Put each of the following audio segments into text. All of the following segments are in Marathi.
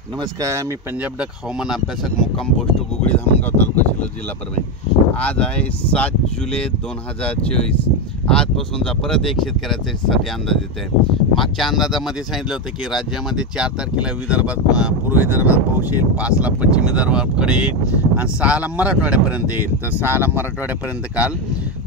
नमस्कार, मी पंजाब डक हवामान अभ्यासक मुक्काम पोस्ट गुगळी धामणगाव तालुका शिल्लोळ जिल्हा परभणी। आज आहे 7 जुलै 2024। आजपासूनचा परत एक शेतकऱ्यासाठी अंदाज येत आहे। मागच्या अंदाजामध्ये सांगितलं होतं की राज्यामध्ये 4 तारखेला विदर्भात पूर्व विदर्भात पाऊस येईल, 5ला पश्चिम विदर्भाकडे येईल आणि 6ला मराठवाड्यापर्यंत येईल। तर 6ला मराठवाड्यापर्यंत काल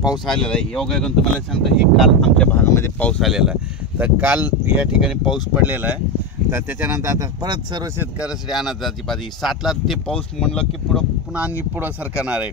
पाऊस आलेला आहे। योगायोगाने तुम्हाला सांगतो हे काल आमच्या भागामध्ये पाऊस आलेला आहे। तर काल या ठिकाणी पाऊस पडलेला आहे। तर त्याच्यानंतर आता परत सर्व शेतकऱ्यासाठी अंदाजाची बाजी 7ला ते पाऊस म्हणलं की पुन्हा आणि पुढं सरकणार आहे,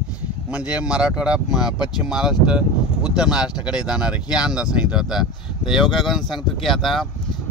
म्हणजे मराठवाडा, पश्चिम महाराष्ट्र, उत्तर महाराष्ट्राकडे जाणार आहे, हे अंदाज सांगितला होता। तर योगायोगाने सांगतो की आता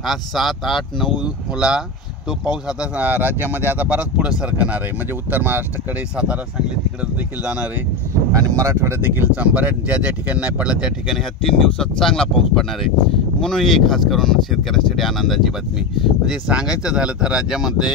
आज 7, 8, 9ला तो पाऊस आता राज्यामध्ये आता बराच पुढं सरकणार आहे, म्हणजे उत्तर महाराष्ट्राकडे, सातारा, सांगली तिकडे देखील जाणार आहे आणि मराठवाड्यात देखील बऱ्याच ज्या ठिकाणी नाही पडला त्या ठिकाणी ह्या 3 दिवसात चांगला पाऊस पडणार आहे। म्हणून ही खास करून शेतकऱ्यासाठी आनंदाची बातमी। म्हणजे सांगायचं झालं तर राज्यामध्ये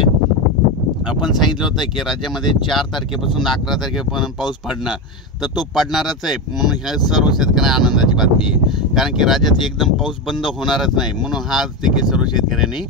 आपण सांगितलं होतं की राज्यामध्ये 4 तारखेपासून 11 तारखेपर्यंत पाऊस पडणार, तर तो पडणारच आहे। म्हणून ह्या सर्व शेतकऱ्यांना आनंदाची बातमी आहे, कारण की राज्यात एकदम पाऊस बंद होणारच नाही। म्हणून हा देखील सर्व शेतकऱ्यांनी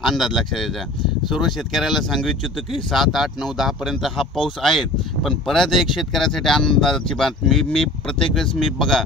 अंदाज लक्षात द्यायचा। सर्व शेतकऱ्याला सांगू इच्छितो की 7, 8, 9, 10पर्यंत हा पाऊस आहे। पण परत एक शेतकऱ्यासाठी आनंदाची बातमी, मी प्रत्येक वेळेस बघा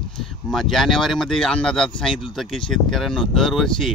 जानेवारीमध्ये अंदाजात सांगितलं होतं की शेतकऱ्यांना दरवर्षी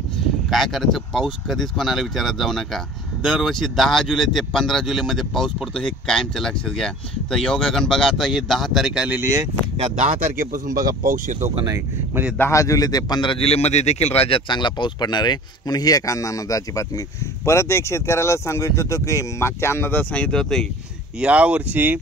काय करायचं, पाऊस कधीच कोणाला विचारात जाऊ नका। दरवर्षी 10 जुलै ते 15 जुलैमध्ये पाऊस पडतो, हे कायमचं लक्षात घ्या। तर योगायोगाने बघा आता ही 10 तारीख आलेली आहे, या 10 तारखेपासून बघा पाऊस येतो का नाही, म्हणजे 10 जुलै ते 15 जुलैमध्ये देखील राज्यात चांगला पाऊस पडणार आहे। म्हणून ही एक आनंदाची बातमी। परत एक शेतकऱ्याला सांगू इच्छितो की मागच्या अंदाजात सांगितलं होतं यावर्षी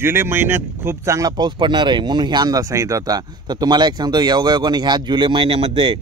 जुलै महिन्यात खूप चांगला पाऊस पडणार आहे, म्हणून हे अंदाज सांगितला होता। तर तुम्हाला एक सांगतो योगायोगाने ह्या जुलै महिन्यामध्ये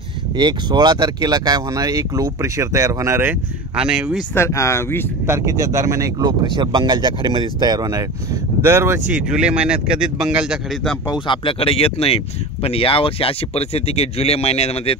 16 तारखेला काय होणार आहे, एक लो प्रेशर तयार होणार आहे आणि 20 तारखेच्या दरम्यान एक लो प्रेशर बंगालच्या खाडीमध्येच तयार होणार आहे। दरवर्षी जुलै महिन्यात कधीच बंगालच्या खाडीचा पाऊस आपल्याकडे येत नाही, पण यावर्षी अशी परिस्थिती की जुलै महिन्यामध्ये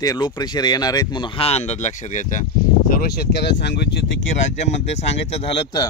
ते लो प्रेशर येणार आहेत, म्हणून हा अंदाज लक्षात घ्यायचा। सर्व शेतकऱ्याला सांगू इच्छिते की राज्यामध्ये सांगायचं झालं तर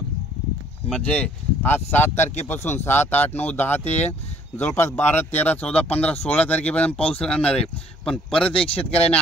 म्हणजे आज 7 तारखेपासून 7, 8, 9, 10 ते जवळपास 12, 13, 14, 15, 16 तारखेपर्यंत पाऊस राहणार आहे। पण परत एक शेतकऱ्याने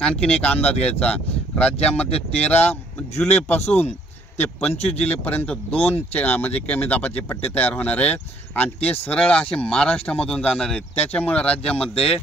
आणखीन एक अंदाज घ्यायचा, राज्यामध्ये 13 जुलैपासून ते 25 जुलैपर्यंत 2 म्हणजे कमी दाबाचे पट्टे तयार होणार आहे आणि ते सरळ असे महाराष्ट्रामधून जाणार आहेत। त्याच्यामुळे राज्यामध्ये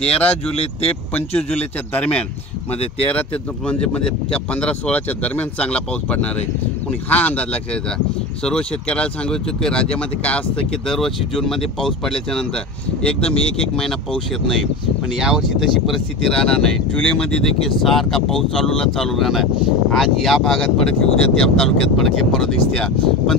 13 जुलै ते 25 जुलैच्या दरम्यान म्हणजे 13 ते म्हणजे त्या 15-16च्या दरम्यान चांगला पाऊस पडणार आहे, म्हणून हा अंदाज लक्षात घ्यायचा। सर्व शेतकऱ्याला सांगू इच्छितो की राज्यामध्ये काय असतं की दरवर्षी जूनमध्ये पाऊस पडल्याच्या नंतर एकदम एक महिना पाऊस येत नाही, पण यावर्षी तशी परिस्थिती राहणार नाही। जुलैमध्ये देखील सारखा पाऊस चालू राहणार। आज या भागात पडत, उद्या त्या तालुक्यात पडत, हे परत दिसत्या, पण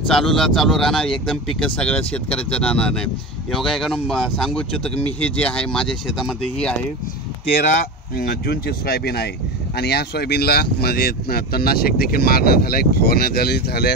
चालू राहणार, एकदम पिकं सगळ्या शेतकऱ्याचं राहणार नाही। योगायोगानं सांगू इच्छितो की मी हे जे आहे माझ्या शेतामध्ये ही आहे 13 जूनची सोयाबीन आहे आणि या सोयाबीनला म्हणजे तणनाशक देखील मारणं झालं आहे, फवारण्या झाल्या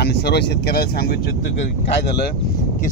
आणि सर्व शेतकऱ्याला सांगू इच्छितो की काय झालं की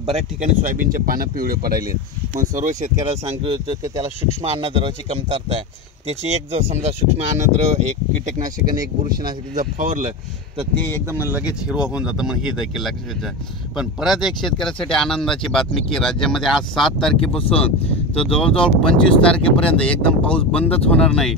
बऱ्याच ठिकाणी सोयाबीनचे पानं पिवळे पडायले। मग सर्व शेतकऱ्याला सांगू इच्छितो की त्याला सूक्ष्म अन्नद्रव्याची कमतरता आहे। त्याची एक जर समजा सूक्ष्म अन्नद्रव्य, एक कीटकनाशक आणि एक बुरशीनाशक जर फवारलं तर ते एकदम लगेच हिरवं होऊन जातं, मग हे देखील लक्षात घ्यायचं। पण परत एक शेतकऱ्यासाठी आनंदाची बातमी की राज्यामध्ये आज 7 तारखेपासून तर जवळजवळ 25 तारखेपर्यंत एकदम पाऊस बंदच होणार नाही,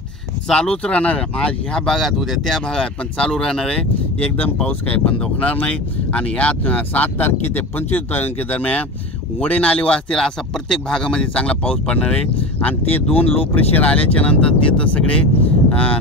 चालूच राहणार। आज ह्या भागात, उद्या त्या भागात, पण चालू राहणार आहे, एकदम पाऊस काही बंद होणार नाही। आणि या 7 तारखे ते 25 तारखे दरम्यान ओढे नाले वाहतील असा प्रत्येक भागामध्ये चांगला पाऊस पडणार आहे आणि ते 2 लो प्रेशर आल्याच्या नंतर ते तर सगळे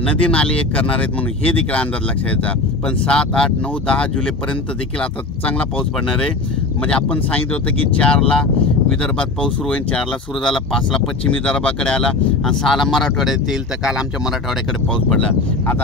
नदी नाले एक करणार आहेत, म्हणून हे देखील अंदाज लक्षात घ्यायचा। पण 7, 8, 9, 10 जुलैपर्यंत देखील आता चांगला पाऊस पडणार आहे। म्हणजे आपण सांगितलं होतं की 4ला विदर्भात पाऊस सुरू होईल, 4ला सुरू झाला, 5ला पश्चिम विदर्भाकडे आला आणि 6ला मराठवाड्यात येईल। तर काल आमच्या मराठवाड्याकडे पाऊस पडला। आता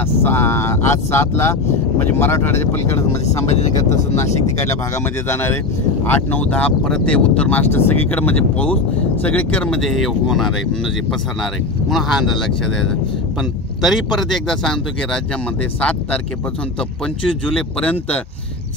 आज 7ला म्हणजे मराठवाड्याच्या पलीकडे म्हणजे संभाजीनगर तसंच नाशिक तिकडल्या भागामध्ये जाणार आहे। 8, 9, 10 परत ते उत्तर महाराष्ट्र सगळीकडे म्हणजे पाऊस सगळीकडे म्हणजे हे होणार आहे, म्हणजे पसरणार आहे, म्हणून हा अंदाज लक्षात द्यायचा। पण तरी परत एकदा सांगतो की राज्यामध्ये 7 तारखेपासून तर 25 जुलैपर्यंत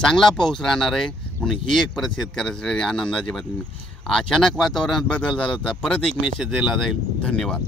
चांगला पाऊस राहणार आहे, म्हणून ही एक परत शेतकऱ्यासाठी आनंदाची बातमी। अचानक वातावरणात बदल झाला होता, परत एक मेसेज दिला जाईल। धन्यवाद।